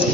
ว้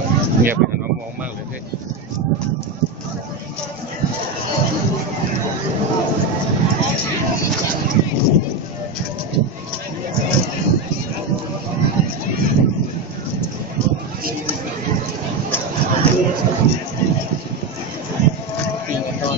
าเงียบไปกับน้องมองมากเลยพี่ตอน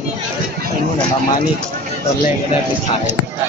ไอ้นู่นน่ะประมาณนี้ตอนแรกก็ได้ไปถ่ายใกล้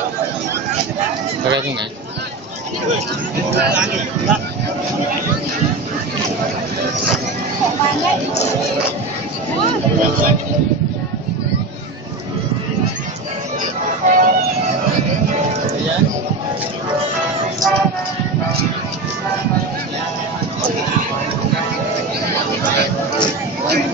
แล้วได้ตรงไหน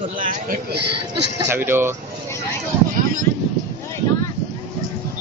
กดไลค์ถ่ายวิดีโอ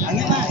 อันนี้มา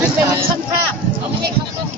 มันเป็นช่างภาพไม่ใช่เขาต้อง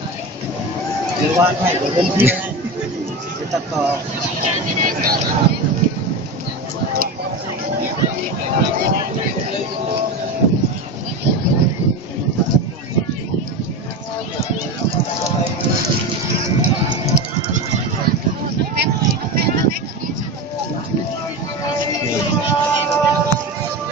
หรือว่าถ่ายกับเพื่อนพี่จะตัดต่อ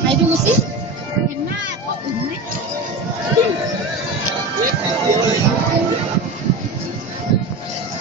ไหนดูสิเห็นหน้าเขาอึ๋มไหม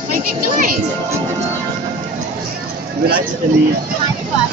ไปใกล้ๆ เวลาจะมี ไปดีกว่า